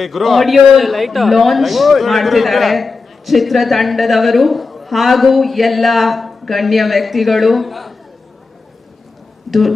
Audio launch ಮಾಡ್ತಿದ್ದಾರೆ ಚಿತ್ರತಂಡದವರು ಹಾಗೂ ಎಲ್ಲ ಗಣ್ಯ ವ್ಯಕ್ತಿಗಳು.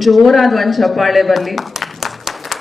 ಜೋರಾದ ಒಂದ್ ಚಪ್ಪಾಳೆ ಬರ್ಲಿ.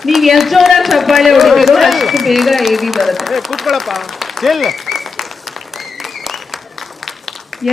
ನೀವ್ ಎಷ್ಟು ಜೋರಾಗಿ ಚಪ್ಪಾಳೆ ಹೊಡಿತೀರೋ ಅಷ್ಟು ಬೇಗ ಏವಿ ಬರುತ್ತೆ.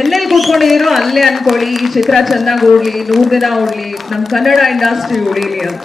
ಎಲ್ಲೆಲ್ಲಿ ಕೂತ್ಕೊಂಡಿದ್ದೀರೋ ಅಲ್ಲೇ ಅನ್ಕೊಳ್ಳಿ, ಈ ಚಿತ್ರ ಚೆನ್ನಾಗಿ ಓಡ್ಲಿ, 100 ದಿನ ಓಡ್ಲಿ, ನಮ್ ಕನ್ನಡ ಇಂಡಸ್ಟ್ರಿ ಉಳಿಲಿ ಅಂತ.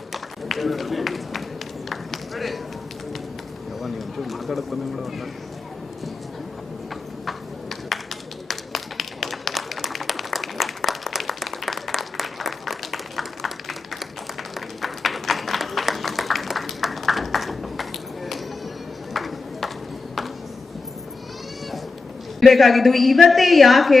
ಬೇಕಾಗಿದ್ದು ಇವತ್ತೇ ಯಾಕೆ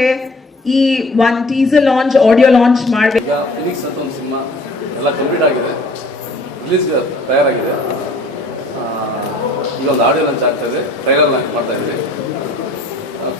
ಈ one teaser launch, audio launch ಮಾಡಬೇಕು. ಫಿನಿಕ್ಸ್ ಅಂತ ಒಂದು ಸಿನಿಮಾ ಎಲ್ಲ ಕಂಪ್ಲೀಟ್ ಆಗಿದೆ, ರಿಲೀಸ್ ತಯಾರಾಗಿದೆ. ಈಗ ಒಂದು ಆಡಿಯೋ ಲಾಂಚ್ ಆಗ್ತಾ ಇದೆ, ಟ್ರೈಲರ್ ಲಾಂಚ್ ಮಾಡ್ತಾ ಇದ್ದೀವಿ.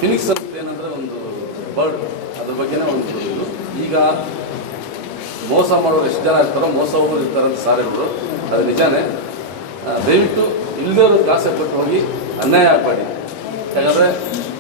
ಫಿನಿಕ್ಸ್ ಅಂತ ಏನಂದರೆ ಒಂದು ಬರ್ಡ್, ಅದ್ರ ಬಗ್ಗೆನೇ ಒಂದು ಇದು. ಈಗ ಮೋಸ ಮಾಡೋರು ಎಷ್ಟು ಜನ ಇರ್ತಾರೋ ಮೋಸ ಹೋಗೋರು ಇರ್ತಾರೆ ಅಂತ ಸಾರ್ ಹೇಳಿದ್ರು, ಅದು ನಿಜಾನೇ. ದಯವಿಟ್ಟು ಇಲ್ಲದವ್ರು ಕಾಸೆ ಕೊಟ್ಟು ಹೋಗಿ ಅನ್ಯಾಯ ಆಗಬೇಡಿ. ಯಾಕಂದರೆ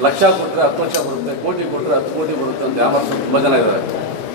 ಲಕ್ಷ ಕೊಟ್ಟರೆ 10 ಲಕ್ಷ ಬರುತ್ತೆ, ಕೋಟಿ ಕೊಟ್ಟರೆ 10 ಕೋಟಿ ಬರುತ್ತೆ ಅಂತ ಯಾಮಾರಿಸೋರು ತುಂಬ ಜನ ಇದ್ದಾರೆ.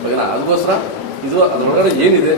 ಓಕೆನಾ? ಅದಕ್ಕೋಸ್ಕರ ಇದು ಅದರೊಳಗಡೆ ಏನಿದೆ,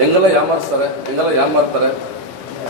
ಹೆಂಗೆಲ್ಲ ಯಾಮಾರಿಸ್ತಾರೆ, ಹೆಂಗೆಲ್ಲ ಯಾಮಾರ್ತಾರೆ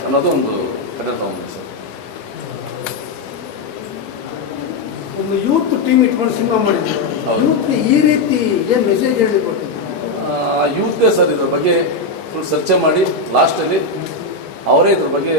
ಅನ್ನೋದು ಒಂದು ಕಡೆ ತಗೊಂಡು ಸರ್. ಒಂದು ಯೂತ್ ಟೀಮ್ ಇಟ್ಕೊಂಡು ಸಿನಿಮಾ ಮಾಡಿದ್ರು. ಯೂತ್ಗೆ ಈ ರೀತಿ ಏನು ಮೆಸೇಜ್ ಹೇಳಿ ಕೊಟ್ಟಿದ್ರು? ಯೂತ್ಗೆ ಸರ್ ಇದ್ರ ಬಗ್ಗೆ ಫುಲ್ ಚರ್ಚೆ ಮಾಡಿ ಲಾಸ್ಟಲ್ಲಿ ಅವರೇ ಇದ್ರ ಬಗ್ಗೆ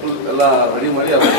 ಫುಲ್ ಎಲ್ಲ ರೆಡಿ ಮಾಡಿ ಅವರು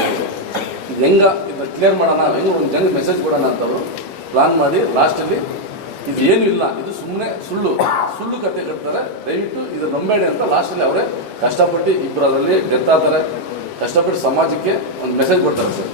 ಹೆಂಗೆ ಇದನ್ನ ಕ್ಲಿಯರ್ ಮಾಡೋಣ, ಹೆಂಗೆ ಒಂದು ಜನಕ್ಕೆ ಮೆಸೇಜ್ ಕೊಡೋಣ ಅಂತವರು ಪ್ಲಾನ್ ಮಾಡಿ ಲಾಸ್ಟಲ್ಲಿ ಇದು ಏನೂ ಇಲ್ಲ, ಇದು ಸುಮ್ಮನೆ ಸುಳ್ಳು ಕತೆ ಕಟ್ತಾರೆ, ದಯವಿಟ್ಟು ಇದು ನಂಬೇಡಿ ಅಂತ ಲಾಸ್ಟಲ್ಲಿ ಅವರೇ ಕಷ್ಟಪಟ್ಟು ಇಬ್ಬರು ಅದರಲ್ಲಿ ಡೆತ್ ಆಗ್ತಾರೆ, ಕಷ್ಟಪಟ್ಟು ಸಮಾಜಕ್ಕೆ ಒಂದು ಮೆಸೇಜ್ ಕೊಡ್ತಾರೆ ಸರ್.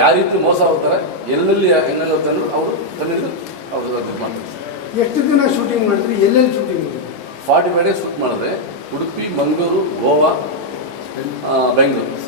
ಯಾವ ರೀತಿ ಮೋಸ ಹೋಗ್ತಾರೆ, ಎಲ್ಲೆಲ್ಲಿ ಹೆಂಗಾಗುತ್ತೆ ಅಂದ್ರೆ ಅವರು ತಂದಿದ್ದು ಅವರು ಇದು ಮಾಡ್ತಾರೆ. ಎಷ್ಟು ದಿನ ಶೂಟಿಂಗ್ ಮಾಡಿದ್ರಿ, ಎಲ್ಲೆಲ್ಲಿ ಶೂಟಿಂಗ್ ಮಾಡಿದ್ರಿ? 45 ಡೇಸ್ ಶೂಟ್ ಮಾಡಿದ್ರೆ Udupi, Mangaluru, Goa, Bengaluru.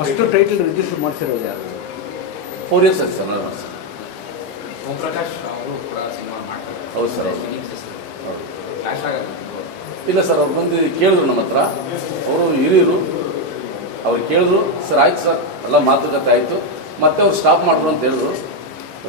First title register ಮಾಡಿಸಿರೋದು ಯಾರು? 4 years ಆಯ್ತು ಸರ್ ನಾನು ಸರ್. ಓಂ ಪ್ರಕಾಶ್ ಅವರು ಕೂಡ ಸಿನಿಮಾ ಮಾಡ್ತಾರೆ. ಹೌದು ಸರ್. ಹೌದು ಕ್ಲಾಶ್ ಆಗುತ್ತೆ. ಇಲ್ಲ ಸರ್, ಅವ್ರು ಬಂದು ಕೇಳಿದ್ರು ನಮ್ಮ ಹತ್ರ, ಅವರು ಹಿರಿಯರು, ಅವ್ರು ಕೇಳಿದ್ರು. ಸರ್ ಆಯ್ತು ಸರ್, ಎಲ್ಲ ಮಾತುಕತೆ ಆಯಿತು, ಮತ್ತೆ ಅವ್ರು ಸ್ಟಾಪ್ ಮಾಡಿದ್ರು ಅಂತ ಹೇಳಿದ್ರು.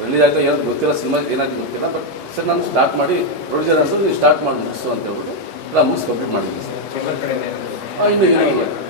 ರಿಲೀಸ್ ಆಯಿತು ಏನು ಗೊತ್ತಿಲ್ಲ, ಸಿನಿಮಾ ಏನಾಯ್ತು ಗೊತ್ತಿಲ್ಲ. ಬಟ್ ಸರ್ ನಾನು ಸ್ಟಾರ್ಟ್ ಮಾಡಿ ಪ್ರೊಡ್ಯೂಸರ್ ಅಂತ ನೀವು ಸ್ಟಾರ್ಟ್ ಮಾಡಿ ಮುಗಿಸು ಅಂತ ಹೇಳ್ಬಿಟ್ಟು ಎಲ್ಲ ಮುಗಿಸಿ ಕಂಪ್ಲೀಟ್ ಮಾಡಿದ್ದೀನಿ ಸರ್. ಇನ್ನು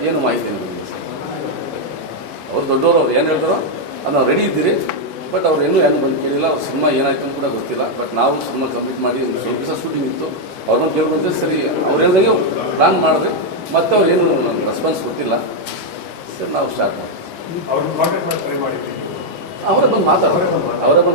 ಏನು ಮಾಹಿತಿ ಏನಿಲ್ಲ ಸರ್. ಅವ್ರು ದೊಡ್ಡವರು, ಅವ್ರು ಏನು ಹೇಳ್ತಾರೋ ಅದು ನಾವು ರೆಡಿ ಇದ್ದೀರಿ. ಬಟ್ ಅವ್ರು ಏನು ಬಂದು ಕೇಳಿಲ್ಲ, ಅವ್ರ ಸಿನಿಮಾ ಏನಾಯ್ತು ಅಂತ ಕೂಡ ಗೊತ್ತಿಲ್ಲ. ಬಟ್ ನಾವು ಸಿನಿಮಾ ಕಂಪ್ಲೀಟ್ ಮಾಡಿ ಒಂದು ಸ್ವಲ್ಪ ದಿವಸ ಶೂಟಿಂಗ್ ಇತ್ತು, ಅವ್ರನ್ನ ಕೇಳ್ಕೊಂಡ್ರೆ ಸರಿ ಅವ್ರು ಹೇಳ್ದಂಗೆ ಪ್ಲಾನ್ ಮಾಡಿದ್ರೆ ಮತ್ತೆ ಅವ್ರು ಏನು ರೆಸ್ಪಾನ್ಸ್ ಗೊತ್ತಿಲ್ಲ ಸರ್. ನಾವು ಸ್ಟಾರ್ಟ್ ಮಾಡಿ ಅವರೇ ಬಂದು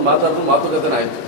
ಮಾತಾಡಿದ್ರು, ಮಾತುಕತೆ ಆಯಿತು.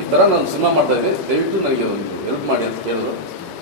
ಈ ಥರ ನಾನು ಸಿನಿಮಾ ಮಾಡ್ತಾ ಇದ್ದೀನಿ, ದಯವಿಟ್ಟು ನನಗೆ ಒಂದು ಹೆಲ್ಪ್ ಮಾಡಿ ಅಂತ ಕೇಳಿದ್ರು.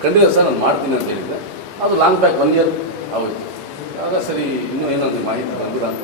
ಖಂಡಿತ ಸರ್ ನಾನು ಮಾಡ್ತೀನಿ ಅಂತ ಹೇಳಿದ್ದೆ. ಅದು ಲಾಂಗ್ ಬ್ಯಾಕ್ 1 year ಆಗೋಯ್ತು. ಆಗ ಸರಿ ಇನ್ನೂ ಏನಂದ್ರೆ ಮಾಹಿತಿ ಬಂದಿಲ್ಲ ಅಂತ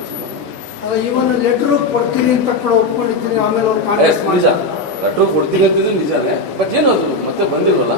ಇವನ್ ಲೆಟರ್ ಕೊಡ್ತೀನಿ ಅಂತ ಕೂಡ ಒಪ್ಕೊಂಡಿದ್ದೀನಿ. ಆಮೇಲೆ ಅವ್ರು ನಿಜ ಲೆಟ್ರ್ ಕೊಡ್ತೀನಿ ಅಂತಿದ್ರು ನಿಜಾನೇ. ಬಟ್ ಏನು ಅದು ಮತ್ತೆ ಬಂದಿಲ್ವಲ್ಲ,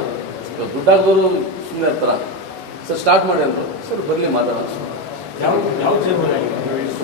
ದುಡ್ಡಾಗೋರು ಸುಮ್ಮನೆ ಇರ್ತಾರ. ಸರ್ ಸ್ಟಾರ್ಟ್ ಮಾಡಿ ಅಂದರು. ಸರ್ ಬರಲಿ ಮಾತಾಡೋಣ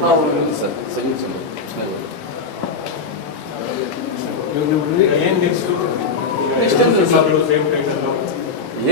ನಾವು ಸರ್. ಸಂಗೀತ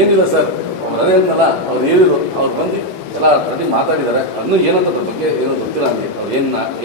ಏನಿಲ್ಲ ಸರ್, ಅವ್ರು ಅದೇ ಅಂದಲ್ಲ, ಅವ್ರು ಹೇಳಿದ್ರು, ಅವ್ರು ಬಂದು ಎಲ್ಲ ರೆಡಿ ಮಾತಾಡಿದ್ದಾರೆ. ಅದನ್ನು ಏನಂತ ಅದ್ರ ಬಗ್ಗೆ ಏನೋ ಗೊತ್ತಿಲ್ಲ ನನಗೆ. ಅವ್ರು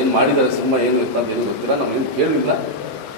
ಏನು ಮಾಡಿದ್ದಾರೆ, ಸಿನಿಮಾ ಏನು ಇತ್ತು ಅಂತ ಏನೂ ಗೊತ್ತಿಲ್ಲ, ನಾವು ಏನು ಕೇಳಲಿಲ್ಲ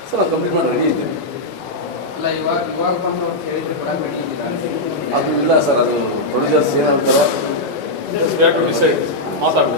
ಸರ್. ನಾವು ಕಂಪ್ಲೀಟ್ ಮಾಡಿ ರೆಡಿ ಇದ್ದೀವಿ. ಅಲ್ಲ ಇವಾಗ ಬಂದು ಅವ್ರು ಕೇಳಿದ್ರೆ ಕೂಡ ರೆಡಿ ಇದ್ದೀರಾ? ಅದು ಇಲ್ಲ ಸರ್, ಅದು ಪ್ರೊಡ್ಯೂಸರ್ಸ್ ಏನಂತಾರೋ ಮಾತಾಡಿ.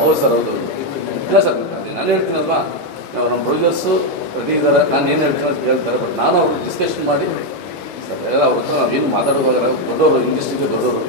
ಹೌದು ಸರ್, ಹೌದು. ಇಲ್ಲ ಸರ್, ನಾನು ಹೇಳ್ತೀನಲ್ವಾ, ನಾವು ನಮ್ಮ ಪ್ರೊಡ್ಯೂಸರ್ಸು ರೆಡಿ ಇದ್ದಾರೆ, ನಾನು ಏನು ಹೇಳ್ತೀನಿ ಅಂತ ಹೇಳ್ತಾರೆ. ಬಟ್ ನಾನು ಅವ್ರು ಡಿಸ್ಕಷನ್ ಮಾಡಿ ಸರ್ ಎಲ್ಲ ಅವ್ರ ಹತ್ರ ನಾವೇನು ಮಾತಾಡುವಾಗ ದೊಡ್ಡವರು, ಇಂಡಸ್ಟ್ರಿಗೆ ದೊಡ್ಡವರು,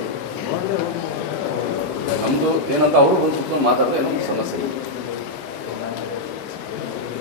ನಮ್ಮದು ಏನಂತ ಅವರು ಬಂದು ಕುತ್ಕೊಂಡು ಮಾತಾಡಿದ್ರೆ ಏನೋ ಸಮಸ್ಯೆ.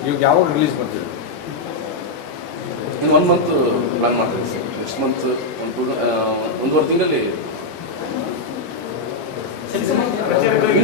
ಇವಾಗ ಯಾವಾಗ ರಿಲೀಸ್ ಮಾಡ್ತೀವಿ? ಇನ್ನು 1 month ಪ್ಲಾನ್ ಮಾಡ್ತೀವಿ ಸರ್. ನೆಕ್ಸ್ಟ್ ಮಂತ್ ಒಂದೂವರೆ ತಿಂಗಳಲ್ಲಿ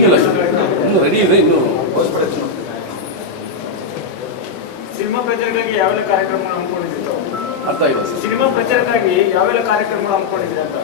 ಇಲ್ಲ ಇನ್ನು ರೆಡಿ ಇದೆ. ಇನ್ನು ಸಿನಿಮಾ ಪ್ರಚಾರಕ್ಕಾಗಿ ಯಾವೆಲ್ಲ ಕಾರ್ಯಕ್ರಮಗಳು ಹಮ್ಮಿಕೊಂಡಿದ್ದೀರಿ? ಅರ್ಥ ಆಗಿದೆ ಸರ್. ಸಿನಿಮಾ ಪ್ರಚಾರಕ್ಕಾಗಿ ಯಾವೆಲ್ಲ ಕಾರ್ಯಕ್ರಮಗಳು ಹಮ್ಮಿಕೊಂಡಿದ್ದೀರಿ ಅಂತ?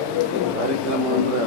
ಕಾರ್ಯಕ್ರಮ ಅಂದರೆ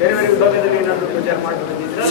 ಬೇರೆ ಬೇರೆ ವಿಭಾಗದಲ್ಲಿ ಏನಾದರೂ ಪ್ರಚಾರ ಮಾಡ್ಕೊಂಡಿದ್ದೀರಾ?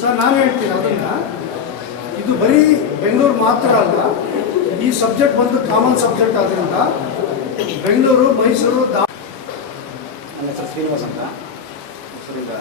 ಸರ್ ನಾನು ಹೇಳ್ತೀನಿ ಅದನ್ನ, ಇದು ಬರೀ ಬೆಂಗಳೂರು ಮಾತ್ರ ಅಲ್ಲ, ಈ ಸಬ್ಜೆಕ್ಟ್ ಬಂದು ಕಾಮನ್ ಸಬ್ಜೆಕ್ಟ್ ಆದ್ರಿಂದ ಬೆಂಗಳೂರು, ಮೈಸೂರು, ನನ್ನ ಹೆಸರು ಶ್ರೀನಿವಾಸ್ ಅಂತ. ಸರ್ ಈಗ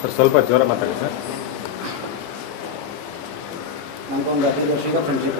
ಸರ್ ಸ್ವಲ್ಪ ಜ್ವರ ಮಾತಾಡಿ ಸರ್. ನನಗೊಂದು 15 ವರ್ಷ ಈಗ ಫ್ರೆಂಡ್ಶಿಪ್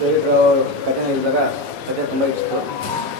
ಡೈರೆಕ್ಟ್ರು ಕಥೆ ಹೇಳಿದಾಗ ಕಥೆ ತುಂಬ ಇಷ್ಟ.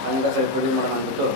ಹಂಗೆ ಸರಿ ಪ್ರೊಡ್ಯೂಸ್ ಮಾಡೋಣ ಅಂದ್ಬಿಟ್ಟು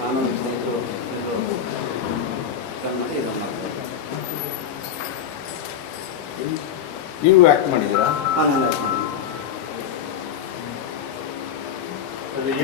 ನಾನು ಸ್ನೇಹಿತರು ಮಾಡಿ ಇದು ಮಾಡ್ತೀನಿ. ನೀವು ಆ್ಯಕ್ಟ್ ಮಾಡಿದ್ದೀರಾ? ಹಾಂ, ನಾನು ಆ್ಯಕ್ಟ್ ಮಾಡಿದ್ದೀನಿ.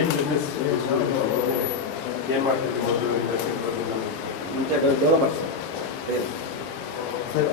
ಏನು ಬಿಸ್ನೆಸ್ ಏನು ಮಾಡ್ತೀವಿ ಮುಂಚೆ ಡೆವಲಪರ್ಸ್ ಸರ್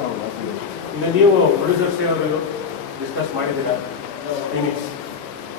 ಇನ್ನು ನೀವು ಪ್ರೊಡ್ಯೂಸರ್ಸ್ ಏನಾದರೂ ಡಿಸ್ಕಸ್ ಮಾಡಿದ್ದೀರಾ? ಫೀನಿಕ್ಸ್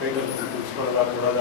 ಟೈಟಲ್ ಇಸ್ಕೊಳ್ಳೋದ ಕೊಡೋದ?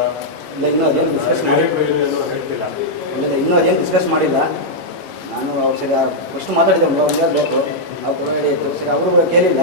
ಇಲ್ಲ, ಇನ್ನೂ ಅದೇನು ಡಿಸ್ಕಸ್ ಮಾಡಿ ಹೇಳ್ತಿಲ್ಲ. ಇಲ್ಲ, ಇನ್ನೂ ಅದೇನು ಡಿಸ್ಕಸ್ ಮಾಡಿಲ್ಲ. ನಾನು ಅವ್ರ ಸರಿ ಫಸ್ಟ್ ಮಾತಾಡಿದ್ದೆ, ಒಂದು ಯಾರು ಬೇಕು ಅವ್ರು ರೆಡಿ ಆಯಿತು. ಸರಿ, ಅವರು ಕೂಡ ಕೇಳಿಲ್ಲ.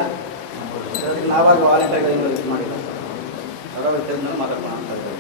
ಅದಕ್ಕೆ ನಾವಾಗ ವಾಲಂಟಿಯರ್ ಏನು ಇದು ಮಾಡಿಲ್ಲ. ಅವರವ್ರು ತಿಳಿದ್ಮೇಲೆ ಮಾತಾಡೋಣ ಅಂತ ಹೇಳ್ತಾರೆ.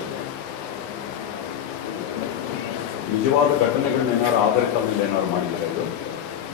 ನಿಜವಾದ ಘಟನೆಗಳನ್ನ ಏನಾದ್ರು ಆಧಾರಿತ ಮೇಲೆ ಏನಾದ್ರು ಮಾಡಿದ್ದಾರೆ ಇದು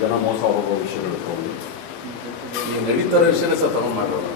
ಜನ ಮೋಸ ಹೋಗೋ ವಿಷಯಗಳು ತಗೊಂಡು ಈ ನಡೀತಾರೆ ವಿಷಯನೇ ಸರ್ ತಗೊಂಡು ಮಾಡೋದು.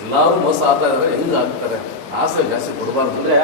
ಎಲ್ಲರೂ ಮೋಸ ಆಗ್ತಾ ಇದ್ದಾರೆ, ಹೆಂಗೆ ಆಗ್ತಾರೆ? ಆಸೆ ಜಾಸ್ತಿ ಕೊಡಬಾರ್ದು. ಅಂದರೆ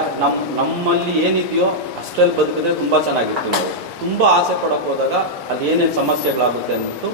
ನಮ್ಮಲ್ಲಿ ಏನಿದೆಯೋ ಅಷ್ಟರಲ್ಲಿ ಬದುಕಿದ್ರೆ ತುಂಬ ಚೆನ್ನಾಗಿತ್ತು. ನಾವು ತುಂಬ ಆಸೆ ಪಡೋಕೆ ಹೋದಾಗ ಅಲ್ಲಿ ಏನೇನು ಸಮಸ್ಯೆಗಳಾಗುತ್ತೆ ಅಂದ್ಬಿಟ್ಟು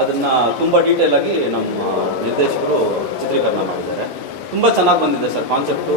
ಅದನ್ನು ತುಂಬ ಡೀಟೇಲ್ ಆಗಿ ನಮ್ಮ ನಿರ್ದೇಶಕರು ಚಿತ್ರೀಕರಣ ಮಾಡಿದ್ದಾರೆ. ತುಂಬ ಚೆನ್ನಾಗಿ ಬಂದಿದೆ ಸರ್ ಕಾನ್ಸೆಪ್ಟು.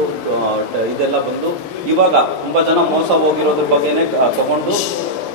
ಇದೆಲ್ಲ ಬಂದು ಇವಾಗ ತುಂಬ ಜನ ಮೋಸ ಹೋಗಿರೋದ್ರ ಬಗ್ಗೆನೇ ತಗೊಂಡು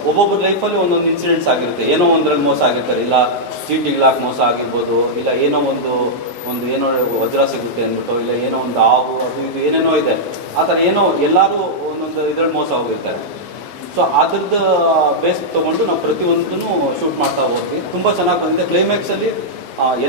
ಒಬ್ಬೊಬ್ಬರ ಲೈಫಲ್ಲಿ ಒಂದೊಂದು ಇನ್ಸಿಡೆಂಟ್ಸ್ ಆಗಿರುತ್ತೆ. ಏನೋ ಒಂದ್ರಲ್ಲಿ ಮೋಸ ಆಗಿರ್ತಾರೆ, ಇಲ್ಲ ಚೀಟಿಗಳಾಗಿ ಮೋಸ ಆಗಿರ್ಬೋದು, ಇಲ್ಲ ಏನೋ ಒಂದು ಏನೋ ವಜ್ರ ಸಿಗುತ್ತೆ ಅಂದ್ಬಿಟ್ಟು, ಇಲ್ಲ ಏನೋ ಒಂದು ಹಾವು ಅದು ಇದು ಏನೇನೋ ಇದೆ. ಆ ಥರ ಏನೋ ಎಲ್ಲರೂ ಒಂದೊಂದು ಇದರಲ್ಲಿ ಮೋಸ ಹೋಗಿರ್ತಾರೆ. ಸೊ ಅದ್ರದ್ದು ಬೇಸ್ ತೊಗೊಂಡು ನಾವು ಪ್ರತಿಯೊಂದೂ ಶೂಟ್ ಮಾಡ್ತಾ ಹೋಗ್ತೀವಿ. ತುಂಬ ಚೆನ್ನಾಗಿ ಬಂದಿದೆ. ಕ್ಲೈಮ್ಯಾಕ್ಸಲ್ಲಿ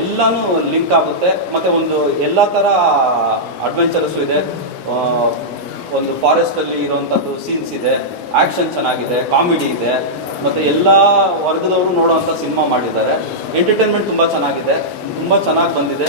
ಎಲ್ಲನೂ ಲಿಂಕ್ ಆಗುತ್ತೆ. ಮತ್ತು ಒಂದು ಎಲ್ಲ ಥರ ಅಡ್ವೆಂಚರಸ್ಸು ಇದೆ. ಒಂದು ಫಾರೆಸ್ಟಲ್ಲಿ ಇರೋವಂಥದ್ದು ಸೀನ್ಸ್ ಇದೆ, ಆ್ಯಕ್ಷನ್ ಚೆನ್ನಾಗಿದೆ, ಕಾಮಿಡಿ ಇದೆ, ಮತ್ತು ಎಲ್ಲ ವರ್ಗದವರು ನೋಡೋವಂಥ ಸಿನಿಮಾ ಮಾಡಿದ್ದಾರೆ. ಎಂಟರ್ಟೈನ್ಮೆಂಟ್ ತುಂಬ ಚೆನ್ನಾಗಿದೆ, ತುಂಬ ಚೆನ್ನಾಗಿ ಬಂದಿದೆ.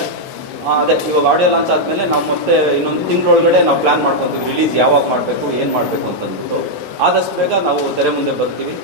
ಅದೇ ಇವಾಗ ಆಡಿಯೋ ಲಾಂಚ್ ಆದಮೇಲೆ ನಾವು ಮತ್ತೆ ಇನ್ನೊಂದು ತಿಂಗಳೊಳಗಡೆ ನಾವು ಪ್ಲ್ಯಾನ್ ಮಾಡ್ಕೊತೀವಿ ರಿಲೀಸ್ ಯಾವಾಗ ಮಾಡಬೇಕು, ಏನು ಮಾಡಬೇಕು ಅಂತಂದ್ಬಿಟ್ಟು. ಆದಷ್ಟು ಬೇಗ ನಾವು ತೆರೆ ಮುಂದೆ ಬರ್ತೀವಿ.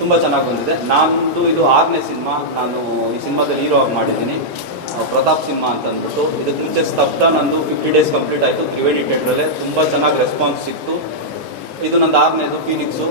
ತುಂಬ ಚೆನ್ನಾಗಿ ಬಂದಿದೆ. ನಂದು ಇದು 6ನೇ ಸಿನಿಮಾ. ನಾನು ಈ ಸಿನಿಮಾದಲ್ಲಿ ಹೀರೋ ಆಗಿ ಮಾಡಿದ್ದೀನಿ, ಪ್ರತಾಪ್ ಸಿನಿಮಾ ಅಂತ ಅಂದ್ಬಿಟ್ಟು. ಇದಕ್ಕೆ ಮುಂಚೆ ಸ್ತಬ್ಧ ನಂದು 50 ಡೇಸ್ ಕಂಪ್ಲೀಟ್ ಆಯಿತು ತ್ರಿವೇಣಿ ಥಿಯೇಟ್ರಲ್ಲೇ. ತುಂಬ ಚೆನ್ನಾಗಿ ರೆಸ್ಪಾನ್ಸ್ ಸಿಕ್ತು. ಇದು ನಂದು 6ನೇದು ಫೀನಿಕ್ಸು.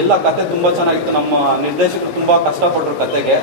ಎಲ್ಲ ಕತೆ ತುಂಬ ಚೆನ್ನಾಗಿತ್ತು. ನಮ್ಮ ನಿರ್ದೇಶಕರು ತುಂಬ ಕಷ್ಟಪಟ್ಟರು ಕತೆಗೆ.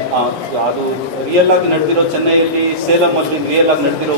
ಅದು ರಿಯಲ್ ಆಗಿ ನಡೆದಿರೋ ಚೆನ್ನೈಯಲ್ಲಿ ಸೇಲಮಲ್ಲಿ ರಿಯಲ್ ಆಗಿ ನಡೆದಿರೋ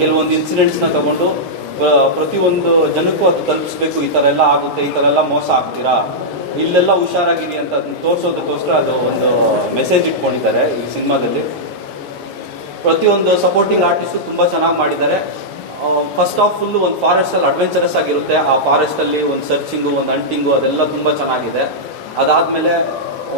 ಕೆಲವೊಂದು ಇನ್ಸಿಡೆಂಟ್ಸ್ನ ತಗೊಂಡು ಪ್ರತಿಯೊಂದು ಜನಕ್ಕೂ ಅದು ತಲುಪಿಸ್ಬೇಕು. ಈ ಥರ ಎಲ್ಲ ಆಗುತ್ತೆ, ಈ ಥರ ಎಲ್ಲ ಮೋಸ ಆಗ್ತೀರಾ, ಇಲ್ಲೆಲ್ಲ ಹುಷಾರಾಗಿರಿ ಅಂತ ಅದನ್ನ ತೋರಿಸೋದಕ್ಕೋಸ್ಕರ ಅದು ಒಂದು ಮೆಸೇಜ್ ಇಟ್ಕೊಂಡಿದ್ದಾರೆ ಈ ಸಿನಿಮಾದಲ್ಲಿ. ಪ್ರತಿಯೊಂದು ಸಪೋರ್ಟಿಂಗ್ ಆರ್ಟಿಸ್ಟು ತುಂಬ ಚೆನ್ನಾಗಿ ಮಾಡಿದ್ದಾರೆ. ಫಸ್ಟ್ ಆಫ್ ಫುಲ್ಲು ಒಂದು ಫಾರೆಸ್ಟಲ್ಲಿ ಅಡ್ವೆಂಚರಸ್ ಆಗಿರುತ್ತೆ. ಆ ಫಾರೆಸ್ಟಲ್ಲಿ ಒಂದು ಸರ್ಚಿಂಗು, ಒಂದು ಹಂಟಿಂಗು ಅದೆಲ್ಲ ತುಂಬ ಚೆನ್ನಾಗಿದೆ. ಅದಾದಮೇಲೆ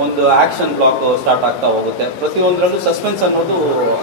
ಒಂದು ಆ್ಯಕ್ಷನ್ ಬ್ಲಾಕ್ ಸ್ಟಾರ್ಟ್ ಆಗ್ತಾ ಹೋಗುತ್ತೆ. ಪ್ರತಿಯೊಂದರಲ್ಲೂ ಸಸ್ಪೆನ್ಸ್ ಅನ್ನೋದು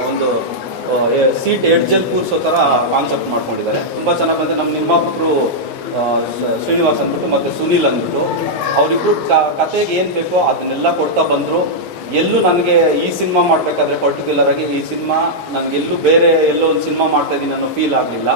ಒಂದು ಸೀಟ್ ಎಡ್ಜಲ್ಲಿ ಕೂರಿಸೋ ಥರ ಕಾನ್ಸೆಪ್ಟ್ ಮಾಡ್ಕೊಂಡಿದ್ದಾರೆ. ತುಂಬ ಚೆನ್ನಾಗಿ ಬಂದಿದೆ. ನಮ್ಮ ನಿರ್ಮಾಪಕರು ಶ್ರೀನಿವಾಸ್ ಅಂದ್ಬಿಟ್ಟು ಮತ್ತು ಸುನೀಲ್ ಅಂದ್ಬಿಟ್ಟು ಅವರಿಬ್ಬರು ಕತೆಗೆ ಏನು ಬೇಕೋ ಅದನ್ನೆಲ್ಲ ಕೊಡ್ತಾ ಬಂದರು. ಎಲ್ಲೂ ನನಗೆ ಈ ಸಿನಿಮಾ ಮಾಡಬೇಕಾದ್ರೆ ಪರ್ಟಿಕ್ಯುಲರ್ ಆಗಿ ಈ ಸಿನಿಮಾ ನನಗೆಲ್ಲೂ ಬೇರೆ ಎಲ್ಲೋ ಒಂದು ಸಿನಿಮಾ ಮಾಡ್ತಾ ಇದ್ದೀನಿ ಅನ್ನೋ ಫೀಲ್ ಆಗಲಿಲ್ಲ.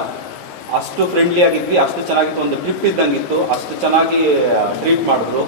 ಅಷ್ಟು ಫ್ರೆಂಡ್ಲಿ ಆಗಿದ್ವಿ, ಅಷ್ಟು ಚೆನ್ನಾಗಿತ್ತು. ಒಂದು ಟ್ರಿಪ್ ಇದ್ದಂಗಿತ್ತು, ಅಷ್ಟು ಚೆನ್ನಾಗಿ ಟ್ರೀಟ್ ಮಾಡಿದ್ರು.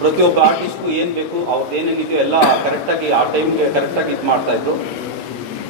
ಪ್ರತಿಯೊಬ್ಬ ಆರ್ಟಿಸ್ಟ್ಗೂ ಏನು ಬೇಕು ಅವ್ರದ್ದು ಏನೇನಿದೆಯೋ ಎಲ್ಲ ಕರೆಕ್ಟಾಗಿ ಆ ಟೈಮ್ಗೆ ಕರೆಕ್ಟಾಗಿ ಇದು ಮಾಡ್ತಾಯಿದ್ರು.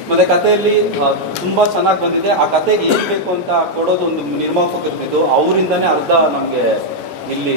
ಮತ್ತು ಕಥೆಯಲ್ಲಿ ತುಂಬ ಚೆನ್ನಾಗಿ ಬಂದಿದೆ. ಆ ಕತೆಗೆ ಏನು ಬೇಕು ಅಂತ ಕೊಡೋದು ಒಂದು ನಿರ್ಮಾಪಕರಿದ್ದು, ಅವರಿಂದನೇ ಅರ್ಧ ನಮಗೆ ಇಲ್ಲಿ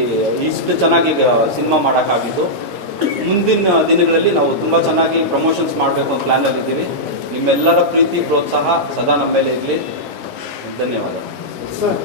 ಇಷ್ಟು ಚೆನ್ನಾಗಿ ಸಿನಿಮಾ ಮಾಡೋಕ್ಕಾಗಿದ್ದು. ಮುಂದಿನ ದಿನಗಳಲ್ಲಿ ನಾವು ತುಂಬ ಚೆನ್ನಾಗಿ ಪ್ರಮೋಷನ್ಸ್ ಮಾಡಬೇಕು ಅಂತ ಪ್ಲ್ಯಾನಲ್ಲಿ ಇದ್ದೀವಿ. ನಿಮ್ಮೆಲ್ಲರ ಪ್ರೀತಿ ಪ್ರೋತ್ಸಾಹ ಸದಾ ನಮ್ಮ ಮೇಲೆ ಇರಲಿ. ಧನ್ಯವಾದ ಸರ್.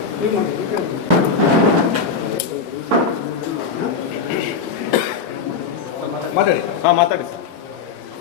ಮಾತಾಡಿ. ಮಾತಾಡಿ ಸರ್.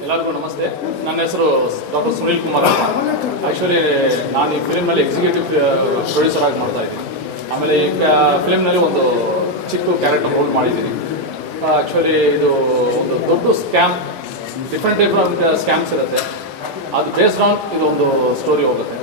ಎಲ್ಲರಿಗೂ ನಮಸ್ತೆ. ನನ್ನ ಹೆಸರು ಡಾಕ್ಟರ್ ಸುನೀಲ್ ಕುಮಾರ್ ಅಂತ. ಆ್ಯಕ್ಚುಲಿ ನಾನು ಈ ಫಿಲಿಮ್ನಲ್ಲಿ ಎಕ್ಸಿಕ್ಯೂಟಿವ್ ಪ್ರೊಡ್ಯೂಸರ್ ಆಗಿ ಮಾಡ್ತಾ ಇದ್ದೀನಿ. ಆಮೇಲೆ ಈ ಫಿಲಿಮ್ನಲ್ಲಿ ಒಂದು ಚಿಕ್ಕ ಕ್ಯಾರೆಕ್ಟರ್ ಹೋಲ್ಡ್ ಮಾಡಿದ್ದೀನಿ. ಆ್ಯಕ್ಚುಲಿ ಇದು ಒಂದು ದೊಡ್ಡ scam, different type of scams ಇರುತ್ತೆ. ಅದು ಬೇಸ್ಡ್ ಆನ್ ಇದು ಒಂದು ಸ್ಟೋರಿ ಹೋಗುತ್ತೆ.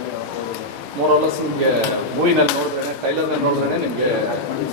ಮೋರ್ ಆರ್ ಲೆಸ್ ನಿಮಗೆ ಮೂವಿನಲ್ಲಿ ನೋಡಿದ್ರೆ, ಟ್ರೈಲರ್ನಲ್ಲಿ ನೋಡಿದ್ರೆ ನಿಮಗೆ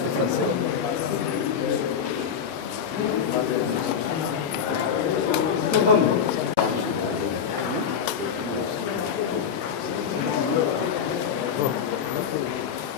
ಡಿಫ್ರೆನ್ಸ್ ಇರುತ್ತೆ.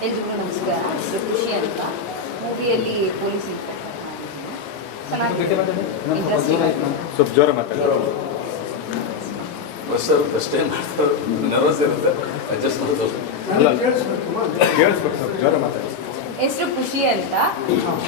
ಎಲ್ರಿಗೂ ನಮಸ್ಕಾರ. ಹೆಸರು ಖುಷಿ ಅಂತ. ಮೂವಿ ಸಿಟಿಯಲ್ಲಿ ಪೊಲೀಸ್ ಚೆನ್ನಾಗಿದೆ, ಇಂಟ್ರೆಸ್ಟಿಂಗ್. ಸ್ವಲ್ಪ ಜೋರ ಮಾತಾಡಿ. ಸರ್ ಫಸ್ಟ್ ಟೈಮ್ ಮಾಡ್ತಾರೆ, ನರ್ವಸ್ ಇರುತ್ತೆ, ಅಡ್ಜಸ್ಟ್ ಮಾಡ್ತಾರೆ. ಕೇಳಿಸ್ಬೇಕು, ಸ್ವಲ್ಪ ಜೋರ ಮಾತಾಡಿ. ಹೆಸರು ಖುಷಿ ಅಂತ.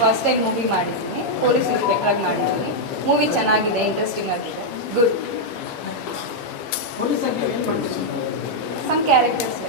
ಫಸ್ಟ್ ಟೈಮ್ ಮೂವಿ ಮಾಡಿದ್ದೀನಿ, ಪೊಲೀಸ್ ಇನ್ಸ್ಪೆಕ್ಟರ್ ಮಾಡಿದ್ದೀನಿ. ಮೂವಿ ಚೆನ್ನಾಗಿದೆ, ಇಂಟ್ರೆಸ್ಟಿಂಗ್ ಆಗಿದೆ, ಗುಡ್. ಸಮ್ ಕ್ಯಾರೆಕ್ಟರ್ಸ್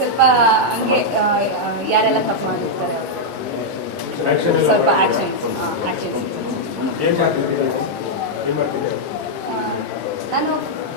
ಸ್ವಲ್ಪ ಹಂಗೆ ಯಾರೆಲ್ಲ ತಪ್ಪು ಮಾಡಿರ್ತಾರೆ ಸ್ವಲ್ಪ ಆಕ್ಷನ್ ನಾನು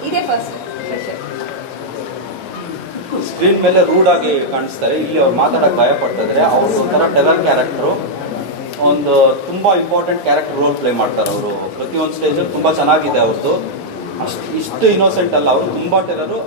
ಇದೇ ಫಸ್ಟ್ ಫ್ರೆಶರ್. ಸ್ಕ್ರೀನ್ ಮೇಲೆ ರೂಡ್ ಆಗಿ ಕಾಣಿಸ್ತಾರೆ, ಇಲ್ಲಿ ಅವ್ರು ಮಾತಾಡಕ್ಕೆ ಭಯ ಪಡ್ತಾ ಇದ್ದಾರೆ. ಅವರು ಒಂಥರ ಟೆರರ್ ಕ್ಯಾರೆಕ್ಟರು, ಒಂದು ತುಂಬ ಇಂಪಾರ್ಟೆಂಟ್ ಕ್ಯಾರೆಕ್ಟರ್ ರೋಲ್ ಪ್ಲೇ ಮಾಡ್ತಾರೆ ಅವರು. ಪ್ರತಿಯೊಂದು ಸ್ಟೇಜಲ್ಲಿ ತುಂಬ ಚೆನ್ನಾಗಿದೆ ಅವ್ರದ್ದು. ಇಷ್ಟು ಇನ್ನೋಸೆಂಟ್ ಅಲ್ಲ ಅವರು, ತುಂಬ ಟೆರರು.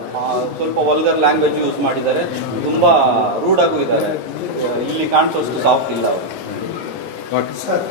ಸ್ವಲ್ಪ ವಲ್ಗರ್ ಲ್ಯಾಂಗ್ವೇಜ್ ಯೂಸ್ ಮಾಡಿದ್ದಾರೆ, ತುಂಬ ರೂಡ್ ಆಗೂ ಇದ್ದಾರೆ. ಇಲ್ಲಿ ಕಾಣಿಸೋಷ್ಟು ಸಾಫ್ಟ್ ಇಲ್ಲ ಅವರು. ಸರ್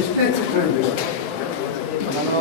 ಎಷ್ಟನೇ ಚಿತ್ರ ಇದೆ? ನಾನು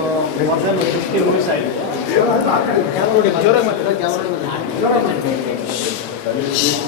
ಮೊದಲು 50 ಮೂವೀಸ್ ಆಗಿದೆ.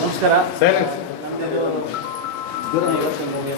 ನಮಸ್ಕಾರ. ಸೈಲೆನ್ಸ್. ಇವತ್ತು ಮೂವಿ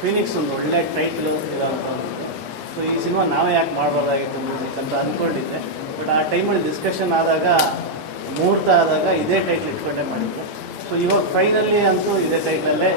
ಫೀನಿಕ್ಸ್ ಒಂದು ಒಳ್ಳೆ ಟೈಟ್ಲು ಇರೋಂಥ. ಸೊ ಈ ಸಿನಿಮಾ ನಾವೇ ಯಾಕೆ ಮಾಡಬಾರ್ದಾಗಿತ್ತು ಮ್ಯೂಸಿಕ್ ಅಂತ ಅಂದ್ಕೊಂಡಿದ್ದೆ. ಬಟ್ ಆ ಟೈಮಲ್ಲಿ ಡಿಸ್ಕಷನ್ ಆದಾಗ, ಮುಹೂರ್ತ ಆದಾಗ ಇದೇ ಟೈಟ್ಲ್ ಇಟ್ಕೊಂಡೇ ಮಾಡಿದ್ದು. ಸೊ ಇವಾಗ ಫೈನಲಿ ಅಂತೂ ಇದೇ ಟೈಟ್ಲಲ್ಲೇ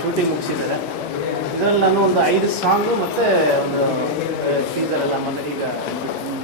ಶೂಟಿಂಗ್ ಮುಗಿಸಿದ್ದಾರೆ. ಇದರಲ್ಲಿ ನಾನು ಒಂದು 5 ಸಾಂಗು ಮತ್ತು ಒಂದು ಟೀಸರೆಲ್ಲ ಮೊನ್ನೆ ಈಗ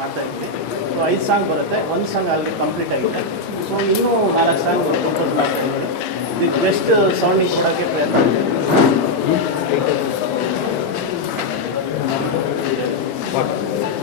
ಮಾಡ್ತಾ ಇದ್ದೀನಿ. ಸೊ 5 ಸಾಂಗ್ ಬರುತ್ತೆ, 1 ಸಾಂಗ್ ಆಲ್ರೆಡಿ ಕಂಪ್ಲೀಟ್ ಆಗಿದೆ. ಸೊ ಇನ್ನೂ 4 ಸಾಂಗ್ ಕಂಪೋಸ್ ಮಾಡ್ತಾ ಇದ್ದೀನಿ. ಇದಕ್ಕೆ ಬೆಸ್ಟ್ ಸೌಂಡಿಂಗ್ ಕೊಡೋಕ್ಕೆ ಪ್ರಯತ್ನ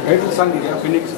ಟೈಟಲ್ ಸಾಂಗ್ ಇದೆಯಾ ಫಿನಿಕ್ಸ್?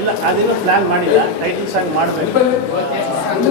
ಇಲ್ಲ, ಅದಿನ್ನೂ ಪ್ಲ್ಯಾನ್ ಮಾಡಿಲ್ಲ. ಟೈಟಲ್ ಸಾಂಗ್ ಮಾಡಬೇಕು, ಪ್ಲ್ಯಾನ್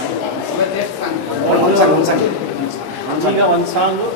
ಮಾಡಿಲ್ಲ. ಈಗ 1 ಸಾಂಗು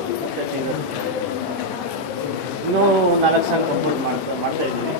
ಇನ್ನೂ 4 ಸಾಂಗ್ ಕಂಪ್ಲೀಟ್ ಮಾಡ್ತಾ ಇದ್ದೀನಿ.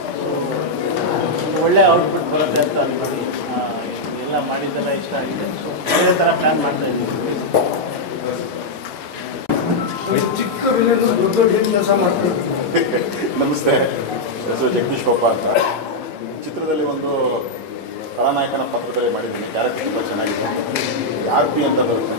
ಸೊ ಒಳ್ಳೆ ಔಟ್ಪುಟ್ ಬರುತ್ತೆ ಅಂತ ಅನ್ಕೊಂಡು ಎಲ್ಲ ಮಾಡಿದ್ದೆಲ್ಲ ಇಷ್ಟ ಆಗಿದೆ. ಸೊ ಬೇರೆ ಥರ ಪ್ಲ್ಯಾನ್ ಮಾಡ್ತಾ ಇದ್ದೀನಿ. ಚಿಕ್ಕ ವಿಲೇಜ್ ದೊಡ್ಡ ದೊಡ್ಡ ಏನು ಕೆಲಸ ಮಾಡ್ತೀವಿ. ನಮಸ್ತೆ, ಹೆಸರು ಜಗದೀಶ್ ಪಪ್ಪ ಅಂತ. ಚಿತ್ರದಲ್ಲಿ ಒಂದು ಕಲಾನಾಯಕನ ಪಾತ್ರದಲ್ಲಿ ಮಾಡಿದ್ದೀನಿ. ಕ್ಯಾರೆಕ್ಟರ್ ತುಂಬ ಚೆನ್ನಾಗಿದೆ. RP ಅಂತ ಬರುತ್ತೆ.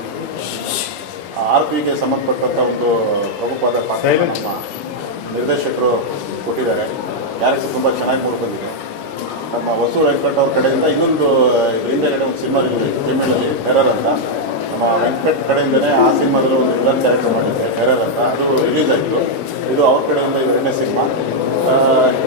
ಆ RPಗೆ ಸಂಬಂಧಪಟ್ಟಂಥ ಒಂದು ಪ್ರಮುಖವಾದ ಪಾತ್ರ ನಮ್ಮ ನಿರ್ದೇಶಕರು ಕೊಟ್ಟಿದ್ದಾರೆ. ಕ್ಯಾರೆಕ್ಟರ್ ತುಂಬ ಚೆನ್ನಾಗಿ ಮೂಡಿಬಂದಿದೆ. ನಮ್ಮ ಹೊಸೂರು ವೆಂಕಟ್ ಅವ್ರ ಕಡೆಯಿಂದ ಇನ್ನೊಂದು ಹಿಂದೆಗಡೆ ಒಂದು ಸಿನಿಮಾ ತಮಿಳಲ್ಲಿ ಟೆರರ್ ಅಂತ, ನಮ್ಮ ವೆಂಕಟ್ ಕಡೆಯಿಂದನೇ ಆ ಸಿನಿಮಾದಲ್ಲಿ ಒಂದು ವಿಲನ್ ಕ್ಯಾರೆಕ್ಟರ್ ಮಾಡಿದ್ದೆ ಟೆರರ್ ಅಂತ. ಅದು ರಿಲೀಸ್ ಆಯಿತು. ಇದು ಅವ್ರ ಕಡೆಯಿಂದ ಇದು 2ನೇ ಸಿನಿಮಾ.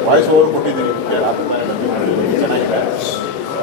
ವಾಯ್ಸ್ ಓವರ್ ಕೊಟ್ಟಿದ್ದೀನಿ. ಚೆನ್ನಾಗಿದೆ.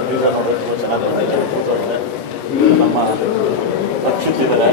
ಟೀಸರ್ ನೋಡೋದು ಚೆನ್ನಾಗಿದೆ. ನಮ್ಮ ರಕ್ಷಿತ್ ಇದ್ದಾರೆ.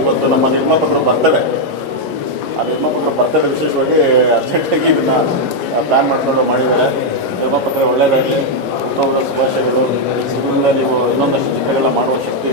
ಇವತ್ತು ನಮ್ಮ ನಿರ್ಮಾಪಕರ ಬರ್ತಡೇ. ಆ ನಿರ್ಮಾಪಕರ ಬರ್ತಡೇ ವಿಶೇಷವಾಗಿ ಅರ್ಜೆಂಟಾಗಿ ಇದನ್ನು ಪ್ಲ್ಯಾನ್ ಮಾಡಿಕೊಂಡು ಮಾಡಿದ್ದಾರೆ. ನಿರ್ಮಾಪಕರ ಒಳ್ಳೆಯದಾಗಲಿ, ಹುಟ್ಟುಹಬ್ಬದ ಶುಭಾಶಯಗಳು. ಇದರಿಂದ ನೀವು ಇನ್ನೊಂದಷ್ಟು ಚಿತ್ರಗಳನ್ನ ಮಾಡುವ ಶಕ್ತಿ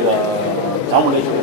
ಚಾಮುಂಡೇಶ್ವರಿ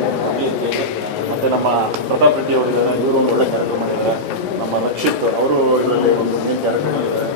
ಮತ್ತು ನಮ್ಮ ಪ್ರತಾಪ್ ರೆಡ್ಡಿ ಅವರಿದ್ದಾರೆ. ಇವರು ಒಂದು ಒಳ್ಳೆ ಕ್ಯಾರೆಕ್ಟರ್ ಮಾಡಿದ್ದಾರೆ. ನಮ್ಮ ರಕ್ಷಿತ್ ಅವರು ಇದರಲ್ಲಿ ಒಂದು ಮೇನ್ ಕ್ಯಾರೆಕ್ಟರ್ ಮಾಡಿದ್ದಾರೆ.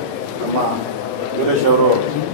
ನಮ್ಮ ವೀರೇಶ್ ಅವರು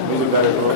ಮ್ಯೂಸಿಕ್ ಡೈರೆಕ್ಟರು,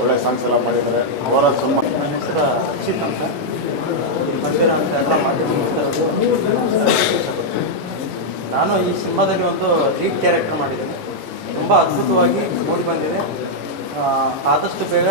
ಒಳ್ಳೆ ಸಾಂಗ್ಸ್ ಎಲ್ಲ ಮಾಡಿದ್ದಾರೆ. ಅವರ ನನ್ನ ಹೆಸರು ರಕ್ಷಿತ್ ಅಂತ. ಮಂದಿರ ಅಂತ ಎಲ್ಲ ನಾನು ಈ ಸಿನಿಮಾದಲ್ಲಿ ಒಂದು ಲೀಡ್ ಕ್ಯಾರೆಕ್ಟರ್ ಮಾಡಿದ್ದೇನೆ. ತುಂಬ ಅದ್ಭುತವಾಗಿ ಮೂಡಿ ಬಂದಿದೆ. ಆದಷ್ಟು ಬೇಗ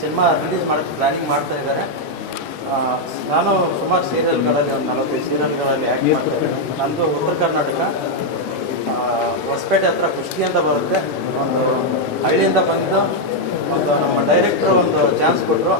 ಸಿನಿಮಾ ರಿಲೀಸ್ ಮಾಡೋಕ್ಕೆ ಪ್ಲ್ಯಾನಿಂಗ್ ಮಾಡ್ತಾ ಇದ್ದಾರೆ. ನಾನು ಸುಮಾರು ಸೀರಿಯಲ್ಗಳಲ್ಲಿ ಒಂದು 45 ಸೀರಿಯಲ್ಗಳಲ್ಲಿ ಆ್ಯಕ್ಟ್ ಮಾಡ್ತೀನಿ. ನಂದು ಉತ್ತರ ಕರ್ನಾಟಕ, ಹೊಸಪೇಟೆ ಹತ್ರ ಕುಷ್ಟಗಿ ಅಂತ ಬರುತ್ತೆ. ಒಂದು ಹಳ್ಳಿಯಿಂದ ಬಂದು ಒಂದು ನಮ್ಮ ಡೈರೆಕ್ಟ್ರು ಒಂದು ಚಾನ್ಸ್ ಕೊಟ್ಟರು.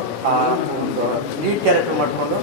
ಒಂದು ಲೀಡ್ ಕ್ಯಾರೆಕ್ಟರ್ ಮಾಡಿಕೊಂಡು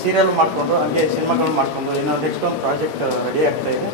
ಸೀರಿಯಲ್ ಮಾಡಿಕೊಂಡು ಹಂಗೆ ಸಿನಿಮಾಗಳು ಮಾಡಿಕೊಂಡು ಇನ್ನೂ ನೆಕ್ಸ್ಟ್ ಒಂದು ಪ್ರಾಜೆಕ್ಟ್ ರೆಡಿ ಆಗ್ತಾ ಇದೆ.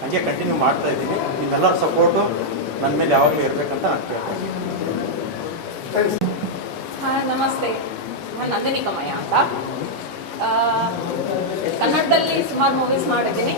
ಹಂಗೆ ಕಂಟಿನ್ಯೂ ಮಾಡ್ತಾ ಇದ್ದೀನಿ. ನಿಮ್ಮೆಲ್ಲರ ಸಪೋರ್ಟು ನನ್ನ ಮೇಲೆ ಯಾವಾಗಲೂ ಇರಬೇಕಂತ ನಾನು ಕೇಳ್ತೀನಿ. ನಮಸ್ತೆ, ನಾನು ನಂದಿನಿ ಕಮಯ್ಯ ಅಂತ. ಕನ್ನಡದಲ್ಲಿ ಸುಮಾರು ಮೂವೀಸ್ ಮಾಡಿದ್ದೀನಿ.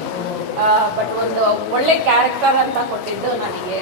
ಬಟ್ ಒಂದು ಒಳ್ಳೆ ಕ್ಯಾರೆಕ್ಟರ್ ಅಂತ ಕೊಟ್ಟಿದ್ದು ನನಗೆ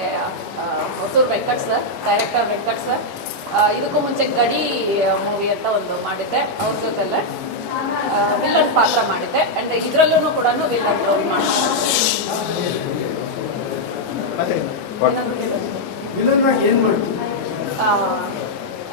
Hosur Venkat sir, director Venkat sir. ಇದಕ್ಕೂ ಮುಂಚೆ ಗಡಿ ಮೂವಿ ಅಂತ ಒಂದು ಮಾಡಿದ್ದೆ, ಅವ್ರ ಜೊತೆಲ್ಲ ವಿಲ್ಲನ್ ಪಾತ್ರ ಮಾಡಿದ್ದೆ. ಆ್ಯಂಡ್ ಇದರಲ್ಲೂ ಕೂಡ ವಿಲ್ಲನ್ ರೋಲ್ ಮಾಡಿದ್ದೆ.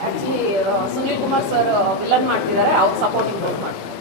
Actually Sunil Kumar sir villain ಮಾಡ್ತಿದ್ದಾರೆ, ಅವ್ರು ಸಪೋರ್ಟಿಂಗ್ ರೋಲ್ ಮಾಡ್ತಾರೆ.